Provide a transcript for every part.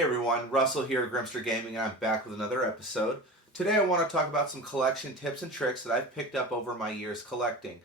Hey everyone, Russell here, Grimster Gaming, and I'm back with another episode. Today I want to talk about some collection tips and tricks that I've picked up over my years collecting.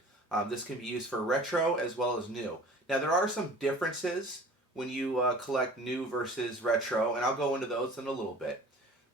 This can be used for retro as well as new. Now there are some differences when you collect new versus retro, and I'll go into those in a little bit.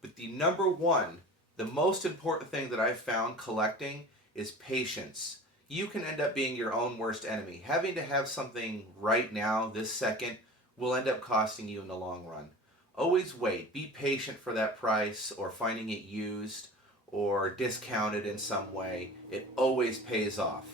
But the number one, the most important thing that I've found collecting is patience. You can end up being your own worst enemy. Having to have something right now, this second, will end up costing you in the long run. Always wait. Be patient for that price or finding it used or discounted in some way. It always pays off.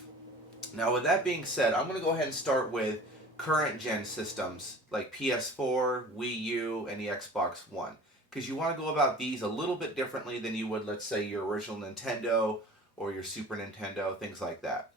Now, with that being said, I'm going to go ahead and start with current gen systems like PS4, Wii U, and the Xbox One. Because you want to go about these a little bit differently than you would, let's say, your original Nintendo or your Super Nintendo, things like that.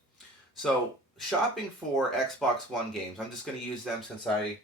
So, shopping for Xbox One games, I'm just going to use them since I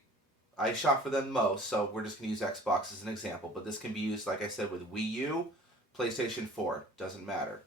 shop for them most, so we're just going to use Xbox as an example. But this can be used, like I said, with Wii U, PlayStation 4. Doesn't matter.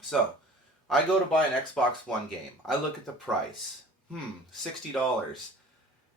So, I go to buy an Xbox One game. I look at the price. $60.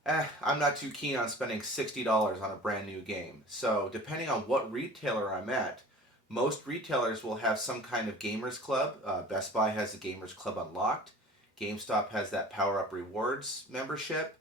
I'm not too keen on spending $60 on a brand new game. So, depending on what retailer I'm at, most retailers will have some kind of Gamers Club. Best Buy has the Gamers Club Unlocked. GameStop has that Power Up Rewards membership.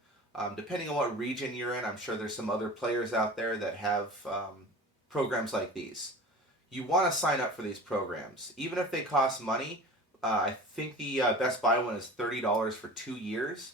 Depending on what region you're in, I'm sure there's some other players out there that have programs like these. You want to sign up for these programs. Even if they cost money, I think the Best Buy one is $30 for 2 years.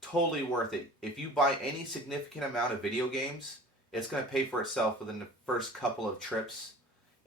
Totally worth it. If you buy any significant amount of video games, it's going to pay for itself within the first couple of trips.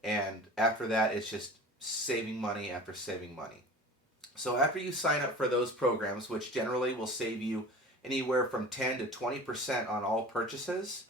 And after that, it's just saving money after saving money. So after you sign up for those programs, which generally will save you anywhere from 10 to 20% on all purchases.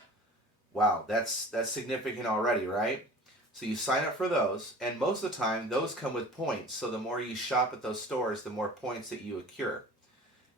Wow, that's significant already, right? So you sign up for those, and most of the time those come with points. So the more you shop at those stores, the more points that you accrue.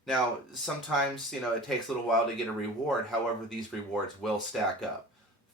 Now, sometimes, it takes a little while to get a reward. However, these rewards will stack up.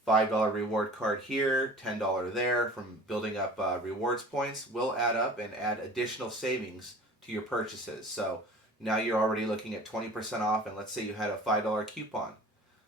$5 reward card here, $10 there from building up rewards points will add up and add additional savings to your purchases. So now you're already looking at 20% off, and let's say you had a $5 coupon.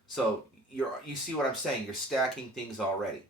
So you see what I'm saying? You're stacking things already.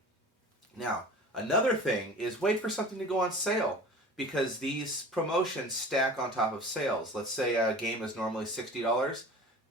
Now, another thing is wait for something to go on sale because these promotions stack on top of sales. Let's say a game is normally $60.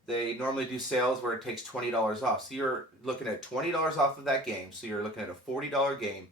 They normally do sales where it takes $20 off. So you're looking at $20 off of that game. So you're looking at a $40 game.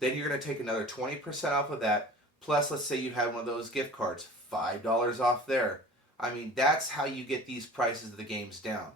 Then you're going to take another 20% off of that. Plus, let's say you had one of those gift cards, $5 off there. I mean, that's how you get these prices of the games down.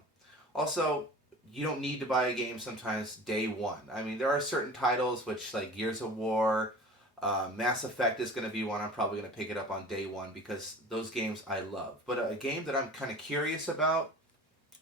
Also, you don't need to buy a game sometimes day one. I mean, there are certain titles which, like Gears of War, Mass Effect is going to be one I'm probably going to pick it up on day one because those games I love. But a game that I'm kind of curious about,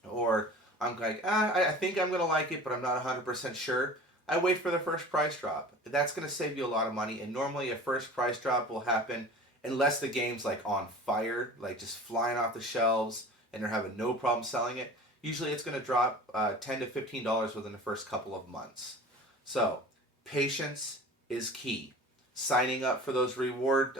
or I'm like, I think I'm going to like it, but I'm not 100% sure, I wait for the first price drop. That's going to save you a lot of money, and normally a first price drop will happen unless the game's like on fire, like just flying off the shelves, and they're having no problem selling it. Usually it's going to drop $10 to $15 within the first couple of months. So patience is key. Signing up for those reward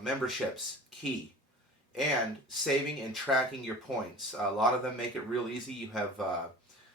memberships, key. And saving and tracking your points. A lot of them make it real easy. You have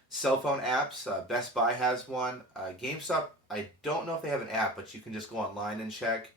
cell phone apps. Best Buy has one. GameStop, I don't know if they have an app, but you can just go online and check.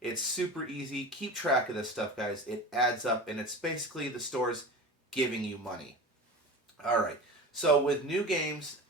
It's super easy. Keep track of this stuff, guys. It adds up, and it's basically the stores giving you money. All right. So with new games,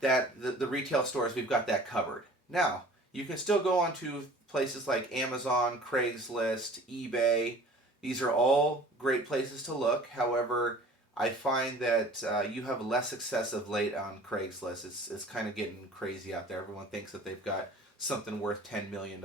that the retail stores, we've got that covered. Now, you can still go onto places like Amazon, Craigslist, eBay. These are all great places to look. However, I find that you have less success of late on Craigslist. It's kind of getting crazy out there. Everyone thinks that they've got something worth $10 million.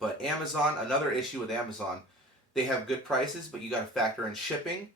But Amazon, another issue with Amazon, they have good prices, but you got to factor in shipping.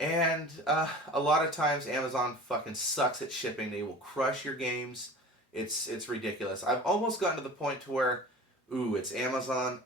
And a lot of times Amazon fucking sucks at shipping. They will crush your games. It's ridiculous. I've almost gotten to the point to where, it's Amazon.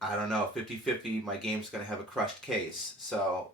I don't know, 50-50, my game's going to have a crushed case. So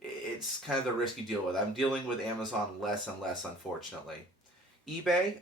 it's kind of the risk you deal with. I'm dealing with Amazon less and less, unfortunately. eBay,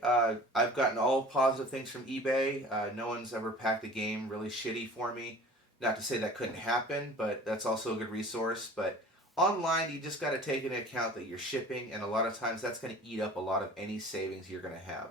I've gotten all positive things from eBay. No one's ever packed a game really shitty for me. Not to say that couldn't happen, but that's also a good resource. But Online, you just got to take into account that you're shipping, and a lot of times that's going to eat up a lot of any savings you're going to have.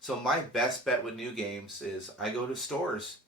So my best bet with new games is I go to stores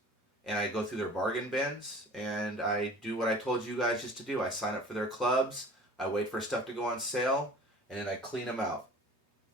and I go through their bargain bins and I do what I told you guys just to do. I sign up for their clubs, I wait for stuff to go on sale, and then I clean them out.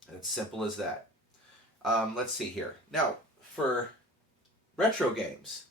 And it's simple as that. Let's see here. Now, for retro games,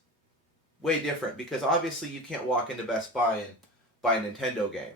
way different because obviously you can't walk into Best Buy and buy a Nintendo game.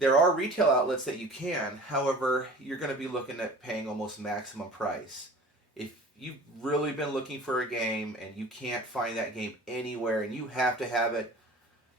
There are retail outlets that you can, however, you're going to be looking at paying almost maximum price. If you've really been looking for a game and you can't find that game anywhere and you have to have it,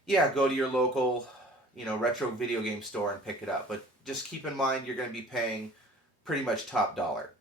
yeah, go to your local, retro video game store and pick it up. But just keep in mind you're going to be paying pretty much top dollar.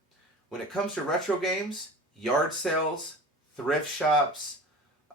When it comes to retro games, yard sales, thrift shops,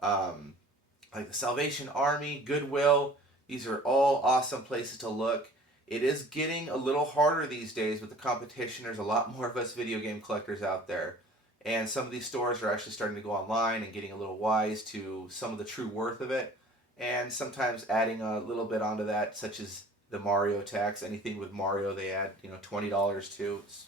like the Salvation Army, Goodwill, these are all awesome places to look. It is getting a little harder these days with the competition. There's a lot more of us video game collectors out there. And some of these stores are actually starting to go online and getting a little wise to some of the true worth of it. And sometimes adding a little bit onto that, such as the Mario tax. Anything with Mario they add, $20 to. It's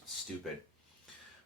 stupid.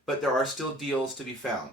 But there are still deals to be found.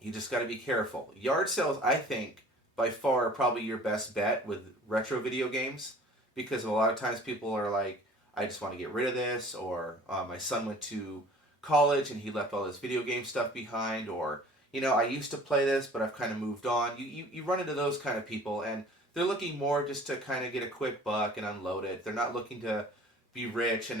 You just got to be careful. Yard sales, I think, by far are probably your best bet with retro video games because a lot of times people are like, I just want to get rid of this, or my son went to college and he left all this video game stuff behind, or I used to play this but I've kind of moved on. You run into those kind of people and they're looking more just to kind of get a quick buck and unload it. They're not looking to be rich and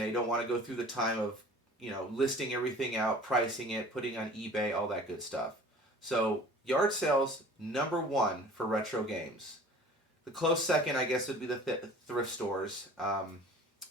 they don't want to go through the time of listing everything out, pricing it, putting on eBay, all that good stuff. So yard sales, number one for retro games. The close second, I guess, would be the thrift stores.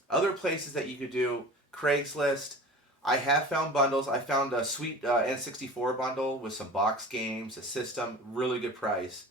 Other places that you could do, Craigslist. I have found bundles. I found a sweet N64 bundle with some box games, a system, really good price.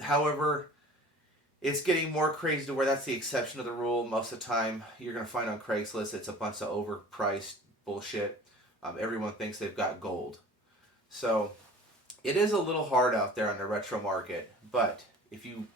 However, it's getting more crazy to where that's the exception of the rule. Most of the time, you're going to find on Craigslist it's a bunch of overpriced bullshit. Everyone thinks they've got gold. So it is a little hard out there on the retro market, but if you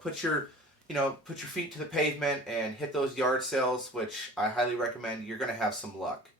put your feet to the pavement and hit those yard sales, which I highly recommend, you're going to have some luck.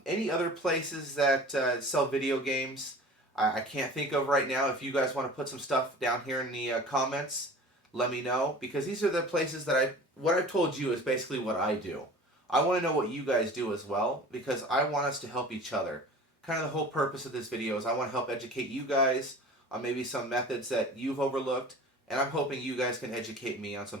Any other places that sell video games, I can't think of right now. If you guys want to put some stuff down here in the comments, let me know, because these are the places that what I've told you is basically what I do. I want to know what you guys do as well, because I want us to help each other. Kind of the whole purpose of this video is I want to help educate you guys on maybe some methods that you've overlooked, and I'm hoping you guys can educate me on some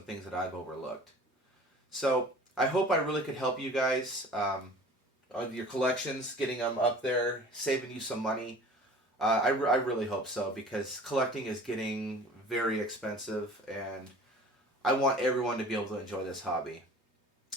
things that I've overlooked. So I hope I really could help you guys on your collections, getting them up there, saving you some money. I really hope so, because collecting is getting very expensive, and I want everyone to be able to enjoy this hobby.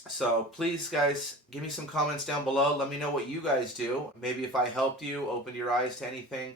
So please, guys, give me some comments down below. Let me know what you guys do. Maybe if I helped you, opened your eyes to anything,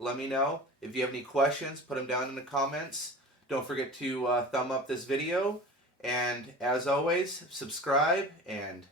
let me know. If you have any questions, put them down in the comments. Don't forget to thumb up this video. And as always, subscribe and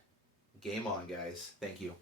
game on, guys. Thank you.